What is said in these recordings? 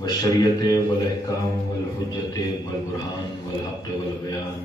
والشریعت والاحکام والحجت والبرہان والحق والبیان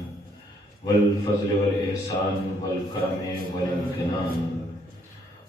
والفضل والاحسان والکرم والامتنان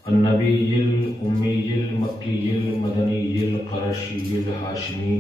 النبی الامی المکی المدنی القرشی الہاشمی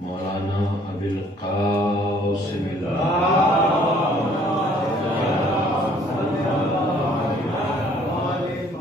مولانا ابی القاسم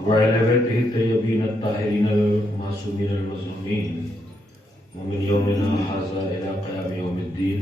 وعلى بيته الطيبين الطاهرين المعصومين المظلومين ومن يومنا هذا إلى قيام يوم الدين.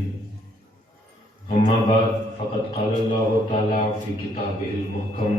أما بعد فقد قال الله تعالى في كتابه المحكم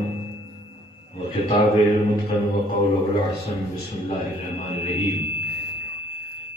وخطابه المتقن وقوله الأحسن بسم الله الرحمن الرحيم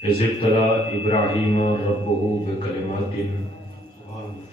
إذ ابتلى إبراهيم ربه بكلمات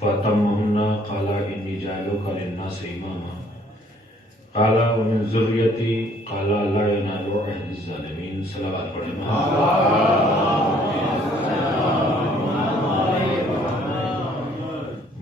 فأتمهن قال إني جاعلك للناس إماما قال ومن ذریتی قال لا ینال عہد الظالمین. صلوات پڑھیں.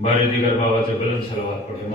بارے دیگر بابا سے بلند صلوات پڑھیں.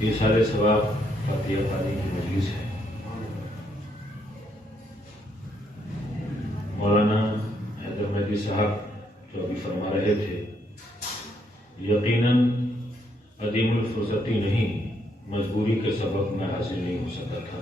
یہ سارے ثواب فاتحہ خوانی کی مجلس ہے. مولانا حیدر مہدی صاحب جو ابھی فرما رہے تھے یقیناً عدیم الفرصتی نہیں، مجبوری کے سبب میں حاصل نہیں ہو سکا تھا.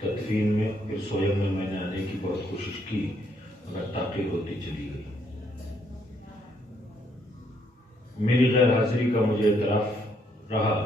تدفین میں پھر سویب میں نے آنے کی بہت کوشش کی مگر تاخیر ہوتی چلی گئی. میری غیر حاضری کا مجھے اعتراف رہا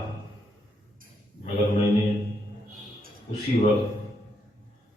مگر میں نے اسی وقت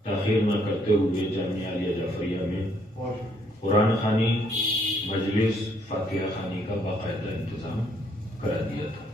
تاخیر نہ کرتے ہوئے جامعہ عالیہ جعفریہ میں قرآن خوانی مجلس فاتحہ خوانی کا باقاعدہ انتظام کرا دیا تھا.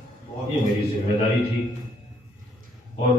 یہ میری ذمہ داری تھی اور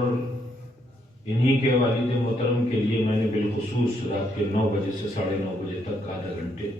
انہی کے والد محترم کے لیے میں نے بالخصوص رات کے 9 بجے سے 9:30 بجے تک آدھا گھنٹے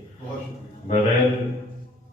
بغیر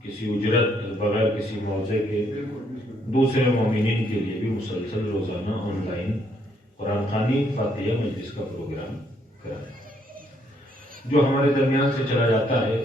کسی اجرت بغیر کسی موضوع کے دوسرے مومنین کے لیے بھی مسلسل روزانہ آن لائن قرآن خوانی فاتحہ مجلس کا پروگرام کرایا. جو ہمارے درمیان سے چلا جاتا ہے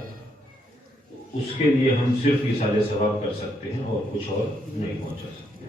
اس کے لیے ہم صرف ایصال ثواب کر سکتے ہیں اور کچھ اور نہیں پہنچا سکتے.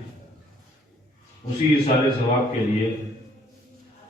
اسی ایصال ثواب کے لیے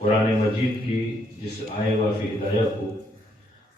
قرآن مجید کی جس آئے وافی ہدایہ کو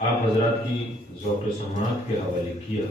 آپ حضرات کی ذوق سماعت کے حوالے کیا.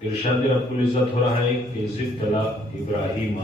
ارشاد رب العزت ہو رہا ہے کہ اذ ابتلی ابراہیم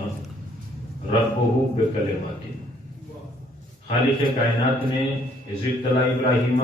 ربہ بکلمات. خالق کائنات نے اذ ابتلی ابراہیم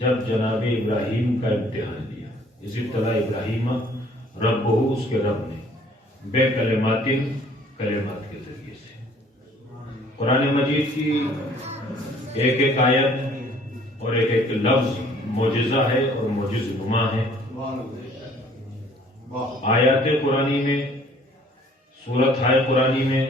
جب جناب ابراہیم کا امتحان لیا. اذ ابتلی ابراہیم ربہ اس کے رب نے بے کلمات کلمات کے ذریعے سے. قرآن مجید کی ایک ایک آیت اور ایک ایک لفظ معجزہ ہے اور معجز نما ہے. آیات قرآنی میں سورت ہائے قرآنی میں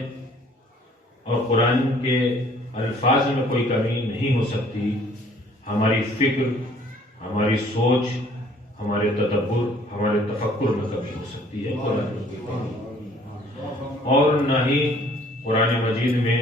اور قرآن کے الفاظ میں کوئی کمی نہیں ہو سکتی. ہماری فکر ہماری سوچ ہمارے تدبر ہمارے تفکر میں کمی ہو سکتی ہے قرآن میں کوئی کمی، اور نہ ہی قرآن مجید میں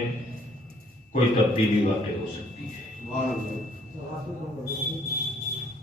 کوئی تبدیلی واقع ہو سکتی ہے.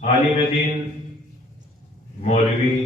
عالم دین مولوی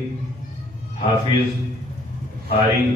حافظ قاری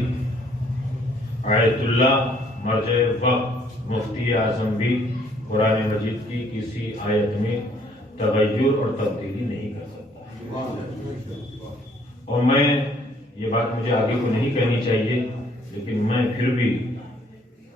آیت اللہ مرجع وقت مفتی اعظم بھی قرآن مجید کی کسی آیت میں تغیر اور تبدیلی نہیں کر سکتا. اور میں یہ بات مجھے آگے کو نہیں کہنی چاہیے لیکن میں پھر بھی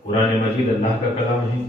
قرآن مجید اللہ کا کلام ہے.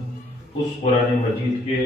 اس قرآن مجید کے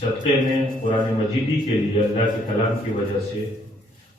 صدقے میں قرآن مجیدی کے لیے اللہ کے کلام کی وجہ سے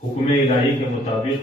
حکم الہی کے مطابق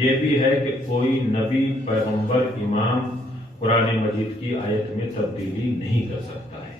یہ بھی ہے کہ کوئی نبی پیغمبر امام قرآن مجید کی آیت میں تبدیلی نہیں کر سکتا ہے.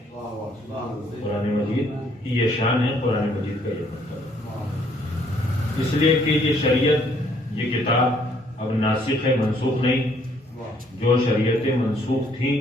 قرآن مجید کی یہ شان ہے، قرآن مجید کا یہ مطلب، اس لیے کہ یہ شریعت یہ کتاب اب ناسخ ہے، منسوخ نہیں. جو شریعتیں منسوخ تھیں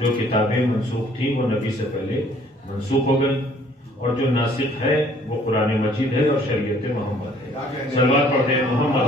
جو کتابیں منسوخ تھیں وہ نبی سے پہلے منسوخ ہو گئی، اور جو ناسخ ہے وہ قرآن مجید ہے اور شریعت محمد ہے. صلوات پڑھتے ہیں محمد.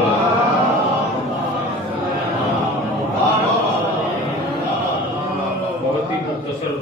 بہت ہی مختصر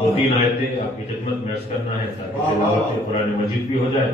2-3 آیتیں آپ کی خدمت میں عرض کرنا ہے تاکہ تلاوت قرآن مجید بھی ہو جائے،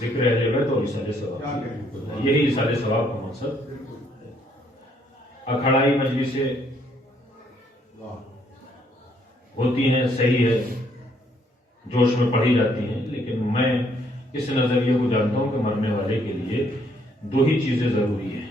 ذکر اہل بیت اور ایصال ثواب. یہی ایصال ثواب کا مقصد. اکھڑائی مجلس ہوتی ہیں، صحیح ہے، جوش میں پڑھی جاتی ہیں، لیکن میں اس نظریے کو جانتا ہوں کہ مرنے والے کے لیے دو ہی چیزیں ضروری ہیں،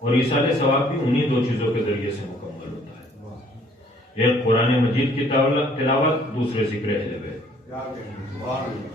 اور ایصال ثواب بھی انہی دو چیزوں کے ذریعے سے مکمل ہوتا ہے، ایک قرآن مجید کی تلاوت، دوسرے ذکر اہل بیت۔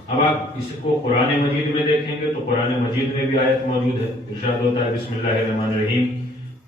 اب آپ اس کو قرآن مجید میں دیکھیں گے تو قرآن مجید میں بھی آیت موجود ہے، ارشاد ہوتا ہے بسم اللہ الرحمن الرحیم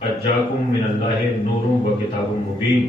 قد جاکم من اللہ نور و کتاب مبین،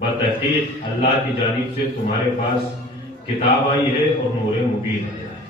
بتحقیق اللہ کی جانب سے تمہارے پاس کتاب آئی ہے اور نور مبین آیا ہے۔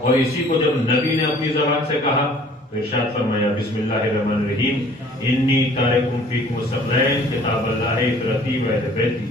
اور اسی کو جب نبی نے اپنی زبان سے کہا تو ارشاد فرمایا بسم اللہ الرحمن الرحیم انی تارکم فیکم الثقلین کتاب اللہ اطرتی و اہل بیتی،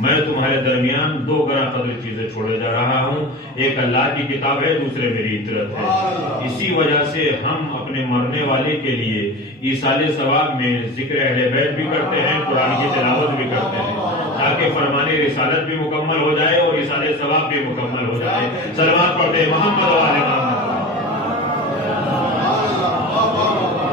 میں تمہارے درمیان دو گراں قدر چیزیں چھوڑے جا رہا ہوں، ایک اللہ کی کتاب ہے، دوسرے میری اطرت ہے۔ اسی وجہ سے ہم اپنے مرنے والے کے لیے ایصال ثواب میں ذکر اہل بیت بھی کرتے ہیں، قرآن کی تلاوت بھی کرتے ہیں، تاکہ فرمان رسالت بھی مکمل ہو جائے اور ایصال ثواب بھی مکمل ہو جائے۔ صلوات پڑھتے ہیں محمد و آل محمد۔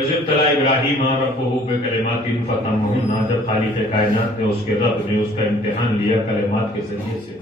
اذ ابتلی ابراہیم ربہ بکلمات فتمہن، جب خالق کائنات نے اس کے رب نے اس کا امتحان لیا کلمات کے ذریعے سے۔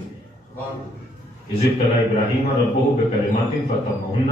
اذ ابتلی ابراہیم ربہ بکلمات فتمہن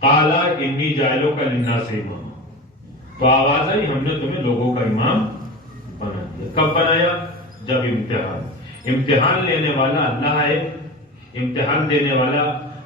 قال انی جاعلک للناس اماما، تو آواز آئی ہم نے تمہیں لوگوں کا امام بنا دیا۔ کب بنایا؟ جب امتحان لینے والا اللہ ہے، امتحان دینے والا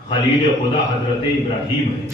خلیل خدا حضرت ابراہیم ہے،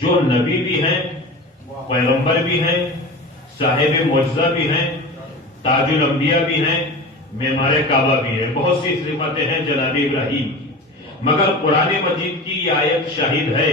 جو نبی بھی ہیں، پیغمبر بھی ہیں، صاحب معجزہ بھی ہیں، تاج الانبیاء بھی ہیں، معمار کعبہ بھی ہیں، بہت سی صفتیں ہیں جناب ابراہیم کی، مگر قرآن مجید کی یہ آیت شاہد ہے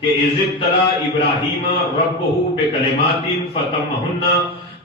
کہ اذ ابتلی ابراہیم ربہ بکلمات فتمہن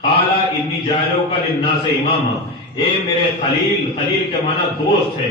قال انی جاعلک للناس اماما، اے میرے خلیل، خلیل کے معنی دوست ہے،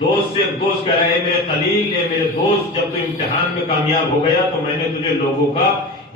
دوست سے دوست کہہ رہے ہیں میرے خلیل، اے میرے دوست، جب تو امتحان میں کامیاب ہو گیا تو میں نے تجھے لوگوں کا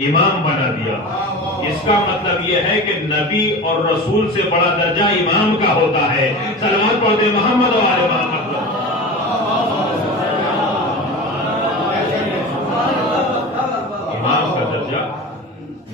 امام بنا دیا۔ اس کا مطلب یہ ہے کہ نبی اور رسول سے بڑا درجہ امام کا ہوتا ہے۔ صلوات پڑھتے محمد و آل محمد۔ امام کا درجہ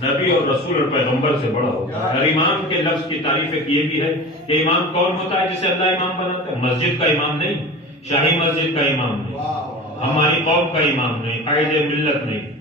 نبی اور رسول اور پیغمبر سے بڑا ہوتا ہے۔ اور امام کے لفظ کی تعریف ایک یہ بھی ہے کہ امام کون ہوتا ہے جسے اللہ امام بناتا ہے؟ مسجد کا امام نہیں، شاہی مسجد کا امام نہیں، ہماری قوم کا امام نہیں، قائد ملت نہیں،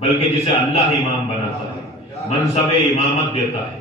بلکہ جسے اللہ امام بناتا ہے، منصب امامت دیتا ہے،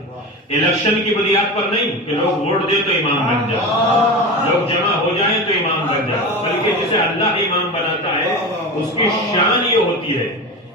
الیکشن کی بنیاد پر نہیں کہ لوگ ووٹ دیں تو امام بن جائے، لوگ جمع ہو جائیں تو امام بن جائے، بلکہ جسے اللہ امام بناتا ہے اس کی شان یہ ہوتی ہے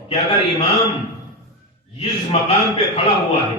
کہ اگر امام جس مقام پہ کھڑا ہوا ہے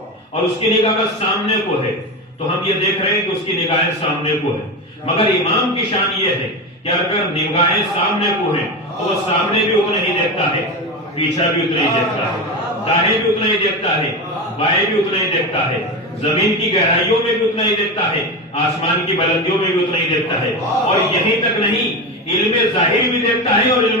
اور اس کی نگاہ سامنے کو ہے تو ہم یہ دیکھ رہے ہیں کہ اس کی نگاہیں سامنے کو ہے، مگر امام کی شان یہ ہے کہ اگر نگاہیں سامنے کو ہیں تو وہ سامنے بھی اتنا ہی دیکھتا ہے، پیچھا بھی اتنا ہی دیکھتا ہے، دائیں بھی اتنا ہی دیکھتا ہے، بائیں بھی اتنا ہی دیکھتا ہے، زمین کی گہرائیوں میں بھی اتنا ہی دیکھتا ہے، آسمان کی بلندیوں میں بھی اتنا ہی دیکھتا ہے، اور یہیں تک نہیں، علم ظاہر بھی دیکھتا ہے اور علم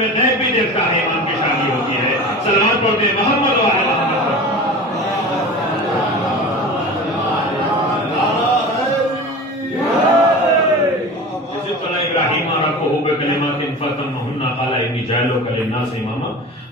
غیب بھی دیکھتا ہے۔ امام کی شان یہ ہوتی ہے۔ صلوات پڑھتے ہیں محمد و آل محمد۔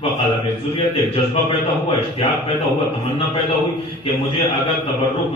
وقال من ذریت، ایک جذبہ پیدا ہوا، اشتیاق پیدا ہوا، تمنا پیدا ہوئی کہ مجھے اگر تبرک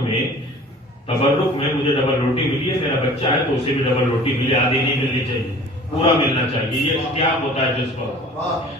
میں مجھے ڈبل روٹی ملی ہے، میرا بچہ ہے تو اسے بھی ڈبل روٹی ملے، آدھی نہیں ملنی چاہیے، پورا ملنا چاہیے، یہ اشتیاق ہوتا ہے، جذبہ۔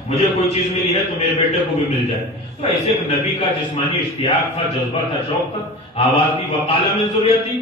مجھے کوئی چیز ملی ہے تو میرے بیٹے کو بھی مل جائے، تو ایسے ایک نبی کا جسمانی اشتیاق تھا، جذبہ تھا، شوق تھا، آواز دی وقال من ذریتی،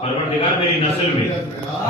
پروردگار میری نسل میں،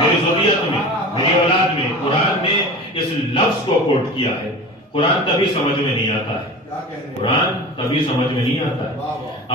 میری ذریت میں، میری اولاد میں۔ قرآن نے اس لفظ کو کوٹ کیا ہے۔ قرآن تبھی سمجھ میں نہیں آتا ہے، قرآن تبھی سمجھ میں نہیں آتا ہے،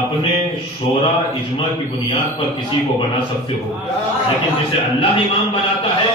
اپنے شورا اجماع کی بنیاد پر کسی کو بنا سکتے ہو، لیکن جسے اللہ امام بناتا ہے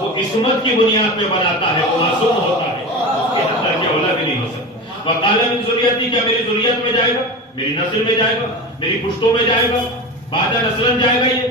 وہ عصمت کی بنیاد پہ بناتا ہے، وہ معصوم ہوتا ہے، اس کے اندر کے اولا بھی نہیں ہو سکتا۔ وقال من ذریتی، کیا میری ذریت میں جائے گا، میری نسل میں جائے گا، میری پشتوں میں جائے گا، بعد نسلن جائے گا؟ یہ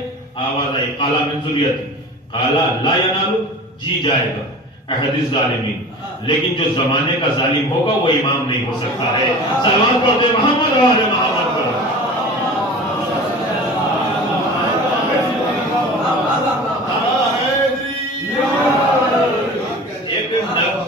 آواز آئی قال من ذریتی، قال لا ینال، جی جائے گا احد الظالمین، لیکن جو زمانے کا ظالم ہوگا وہ امام نہیں ہو سکتا ہے۔ صلوات پڑھتے محمد و آل محمد پر۔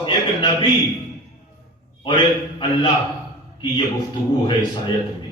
ایک نبی اور ایک اللہ کی یہ گفتگو ہے اس آیت میں۔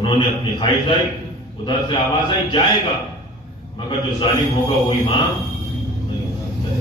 انہوں نے اپنی خواہش لائی، ادھر سے آواز آئی جائے گا، مگر جو ظالم ہوگا وہ امام نہیں ہو سکتا ہے۔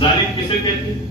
ظالم کسے کہتے ہیں؟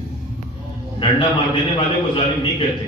ڈنڈا مار دینے والے کو ظالم نہیں کہتے،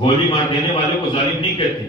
گولی مار دینے والے کو ظالم نہیں کہتے۔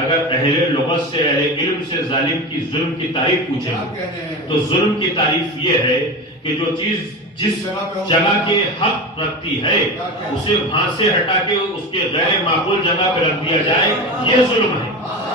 اگر اہل لغت سے، اہل علم سے ظالم کی ظلم کی تعریف پوچھیں تو ظلم کی تعریف یہ ہے کہ جو چیز جس جگہ کے حق رکھتی ہے اسے وہاں سے ہٹا کے اس کے غیر معقول جگہ پہ رکھ دیا جائے، یہ ظلم ہے۔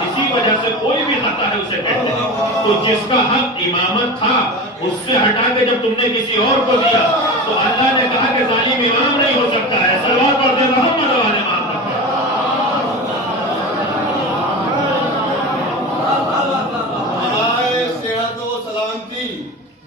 اسی وجہ سے کوئی بھی خطا ہے اسے کہتے ہیں۔ تو جس کا حق امامت تھا اس سے ہٹا کے جب تم نے کسی اور کو دیا تو اللہ نے کہا کہ ظالم امام نہیں ہو سکتا ہے۔ صلوات پڑھتے محمد والے امام تک۔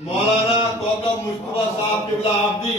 مولانا کوکب مصطفیٰ صاحب قبلہ عابدی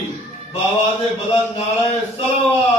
بآواز بلند نعرہ صلوات۔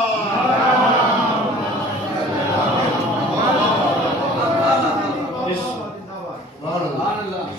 اس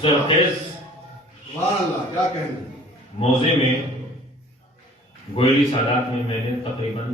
زرخیز کیا کہنا موضوع میں گوئلی سادات میں میں نے تقریباً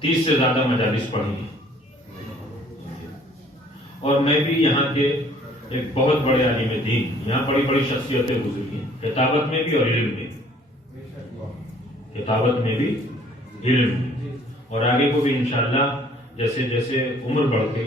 30 سے زیادہ مجالس پڑھی ہیں، اور میں بھی یہاں کے ایک بہت بڑے عالم دین، یہاں بڑی بڑی شخصیتیں گزری ہیں، کتابت میں بھی اور علم میں، کتابت میں بھی علم میں، اور آگے کو بھی انشاءاللہ جیسے جیسے عمر بڑھتی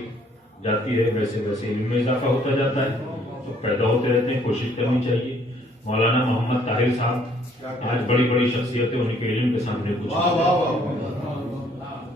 جاتی ہے ویسے ویسے علم میں اضافہ ہوتا جاتا ہے، تو پیدا ہوتے رہتے ہیں، کوشش کرنی چاہیے۔ مولانا محمد طاہر صاحب آج بڑی بڑی شخصیتیں ان کے علم کے سامنے پوچھیں۔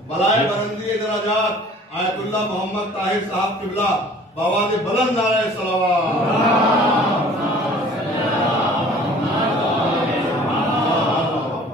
بلائے بلندی درجات آیت اللہ محمد طاہر صاحب قبلہ بآواز بلند نعرہ صلوات۔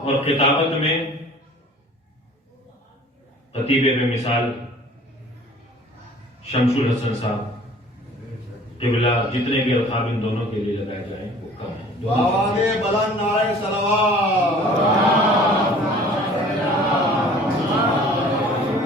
اور کتابت میں خطیب بے مثال شمس الحسن صاحب قبلہ، جتنے بھی القاب ان دونوں کے لیے لگائے جائیں وہ کم ہیں۔ بآواز بلند نعرہ صلوات۔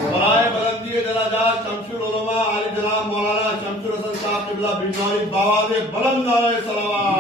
برائے بلندی درجات شمس العلماء علی جناب مولانا شمس الحسن صاحب قبلہ بجنوری بآواز بلند نعرہ صلوات۔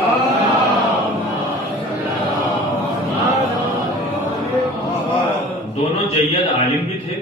دونوں جید عالم بھی تھے،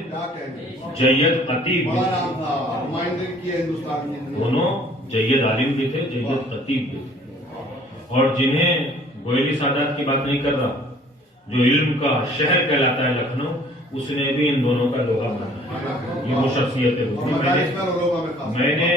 جید خطیب بھی تھے، دونوں جید عالم بھی تھے، جید خطیب بھی تھے، اور جنہیں گوئلی سادات کی بات نہیں کر رہا، جو علم کا شہر کہلاتا ہے لکھنؤ، اس نے بھی ان دونوں کا لوہا مانا ہے۔ یہ وہ شخصیت ہے۔ میں نے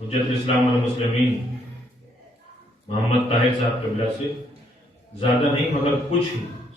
حجت الاسلام والمسلمین محمد طاہر صاحب قبلہ سے زیادہ نہیں مگر کچھ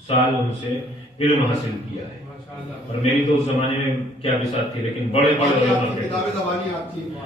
سال ان سے علم حاصل کیا ہے، اور میری تو اس زمانے میں کیا بساط تھی، لیکن بڑے بڑے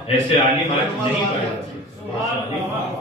ایسے عالم آج نہیں پائے جاتے،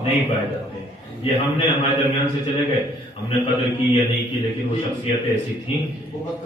نہیں پائے جاتے۔ یہ ہم نے ہمارے درمیان سے چلے گئے، ہم نے قدر کی یا نہیں کی، لیکن وہ شخصیتیں ایسی تھیں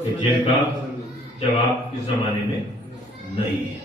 کہ جن کا جواب اس زمانے میں نہیں ہے،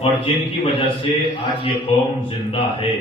اور جن کی وجہ سے آج یہ قوم زندہ ہے،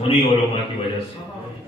انہی علماء کی وجہ سے۔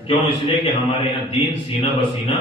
کیوں؟ اس لیے کہ ہمارے یہاں دین سینہ بسینہ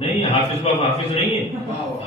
نہیں ہے، حافظ باپ حافظ نہیں ہے۔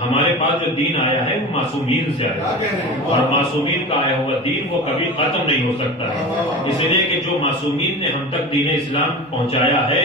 ہمارے پاس جو دین آیا ہے وہ معصومین سے آیا ہے، اور معصومین کا آیا ہوا دین وہ کبھی ختم نہیں ہو سکتا ہے، اس لیے کہ جو معصومین نے ہم تک دین اسلام پہنچایا ہے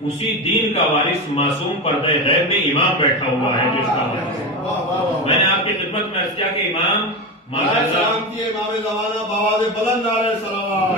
اسی دین کا وارث معصوم پردہ غیب میں امام بیٹھا ہوا ہے، جس کا وارث میں نے آپ کی خدمت میں عرض کیا کہ امام سلام کیے امام زمانہ بآواز بلند نعرہ صلوات۔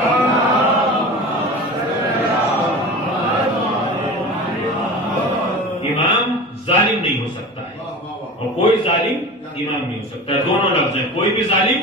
امام ظالم نہیں ہو سکتا ہے، اور کوئی ظالم امام نہیں ہو سکتا ہے، دونوں لفظ ہیں، کوئی بھی ظالم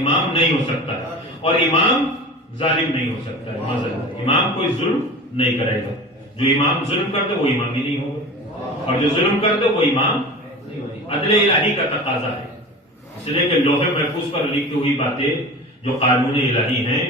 امام نہیں ہو سکتا ہے، اور امام ظالم نہیں ہو سکتا ہے۔ امام کوئی ظلم نہیں کرے گا، جو امام ظلم کر دے وہ امام ہی نہیں ہوگا، اور جو ظلم کر دے وہ امام عدل الہی کا تقاضا ہے، اس لیے کہ لوح محفوظ پر لکھی ہوئی باتیں جو قانون الہی ہیں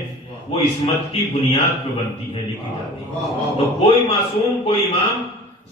وہ عصمت کی بنیاد پہ بنتی ہیں، لکھی جاتی ہیں، تو کوئی معصوم کوئی امام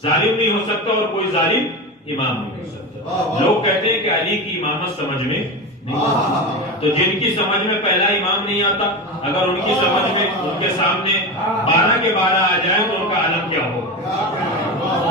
ظالم نہیں ہو سکتا، اور کوئی ظالم امام نہیں ہو سکتا۔ لوگ کہتے ہیں کہ علی کی امامت سمجھ میں نہیں آتی، تو جن کی سمجھ میں پہلا امام نہیں آتا، اگر ان کی سمجھ میں ان کے سامنے 12 کے 12 آ جائیں تو ان کا عالم کیا ہوگا؟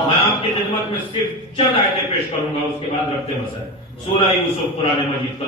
میں آپ کی خدمت میں صرف چند آیتیں پیش کروں گا، اس کے بعد رکھتے مسائل۔ سورہ یوسف قرآن مجید کا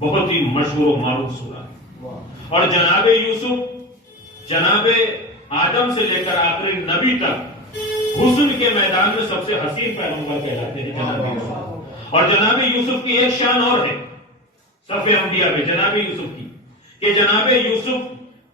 بہت ہی مشہور و معروف سورہ، اور جناب یوسف جناب آدم سے لے کر آخری نبی تک حسن کے میدان میں سب سے حسین پیغمبر کہلاتے ہیں جناب یوسف، اور جناب یوسف کی ایک شان اور ہے، صف انبیاء میں جناب یوسف کی کہ جناب یوسف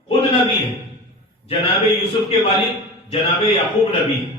خود نبی ہے، جناب یوسف کے والد جناب یعقوب نبی ہے،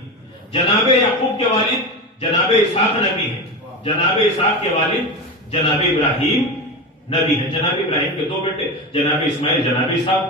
جناب یعقوب کے والد جناب اسحاق نبی ہے، جناب اسحاق کے والد جناب ابراہیم نبی ہے، جناب ابراہیم کے 2 بیٹے جناب اسماعیل جناب اسحاق،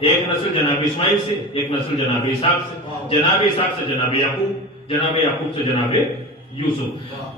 ایک نسل جناب اسماعیل سے، ایک نسل جناب اسحاق سے، جناب اسحاق سے جناب یعقوب، جناب یعقوب سے جناب یوسف۔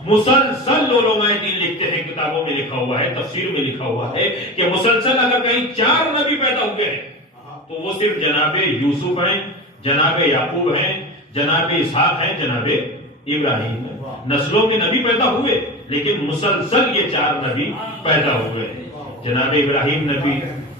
مسلسل علماء دین لکھتے ہیں، کتابوں میں لکھا ہوا ہے، تفسیر میں لکھا ہوا ہے کہ مسلسل اگر کہیں 4 نبی پیدا ہوئے ہیں تو وہ صرف جناب یوسف ہیں، جناب یعقوب ہیں، جناب اسحاق ہیں، جناب ابراہیم ہیں۔ نسلوں میں نبی پیدا ہوئے لیکن مسلسل یہ 4 نبی پیدا ہوئے ہیں، جناب ابراہیم نبی،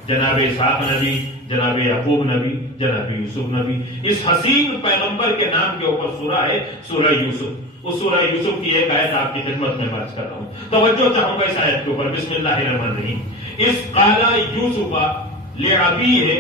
جناب اسحاق نبی، جناب یعقوب نبی، جناب یوسف نبی۔ اس حسین پیغمبر کے نام کے اوپر سورہ ہے سورہ یوسف۔ اس سورہ یوسف کی ایک آیت آپ کی خدمت میں عرض کر رہا ہوں، توجہ چاہوں گا اس آیت کے اوپر۔ بسم اللہ الرحمن الرحیم۔ اس قال یوسف لأبیہ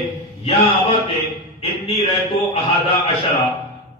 یا ابت انی رأیت احد عشر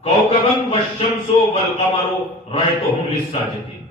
کوكبا والشمس والقمر رأیتهم لی ساجدین۔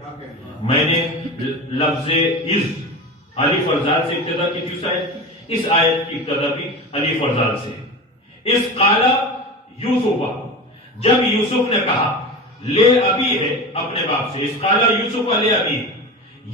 میں نے لفظ از الف اور زال سے ابتدا کی تھی اس آیت کی ابتدا بھی الف اور زال سے۔ اس قال یوسف، جب یوسف نے کہا، لے ابی ہے اپنے باپ سے، اس قال یوسف لے ابی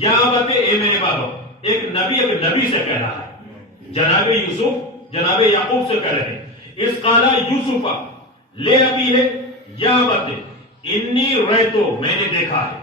یا ابت اے میرے بابا۔ ایک نبی سے کہہ رہا ہے، جناب یوسف جناب یعقوب سے کہہ رہے ہیں، اس قال یوسف لے ابی ہے یا ابت انی رأیتو، میں نے دیکھا ہے،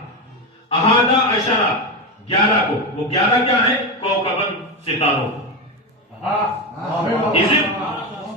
احد عشر 11 کو، وہ 11 کیا ہے؟ کوكبا ستاروں کو۔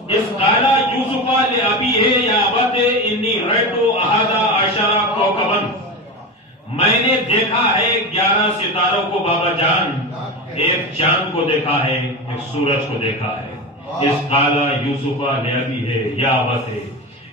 اس قال یوسف لأبیہ یا ابت انی رأیت احد عشر کوكبا، میں نے دیکھا ہے 11 ستاروں کو بابا جان، ایک چاند کو دیکھا ہے، ایک سورج کو دیکھا ہے۔ اس قال یوسف لأبیہ یا ابت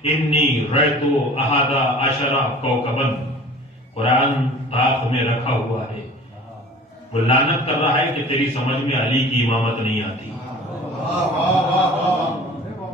انی رأیت احد عشر کوكبا۔ قرآن طاق میں رکھا ہوا ہے، وہ لعنت کر رہا ہے کہ تیری سمجھ میں علی کی امامت نہیں آتی،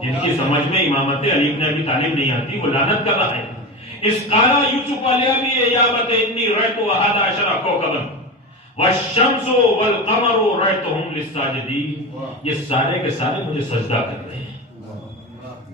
جن کی سمجھ میں امامت علی بن ابی طالب نہیں آتی وہ لعنت کر رہا ہے۔ اس قال یوسف لأبیہ یا ابت انی رأیت احد عشر کوكبا والشمس والقمر رأیتهم للساجدین۔ یہ سارے کے سارے مجھے سجدہ کر رہے ہیں۔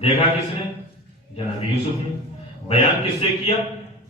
دیکھا کس نے؟ جناب یوسف نے۔ بیان کس سے کیا؟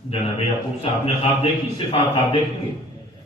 جناب یعقوب سے۔ آپ نے خواب دیکھی؟ صرف آپ خواب دیکھیں گے،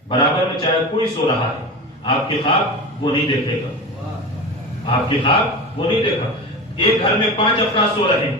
برابر میں چاہے کوئی سو رہا ہے، آپ کی خواب وہ نہیں دیکھے گا، آپ کی خواب وہ نہیں دیکھا۔ ایک گھر میں 5 افراد سو رہے ہیں،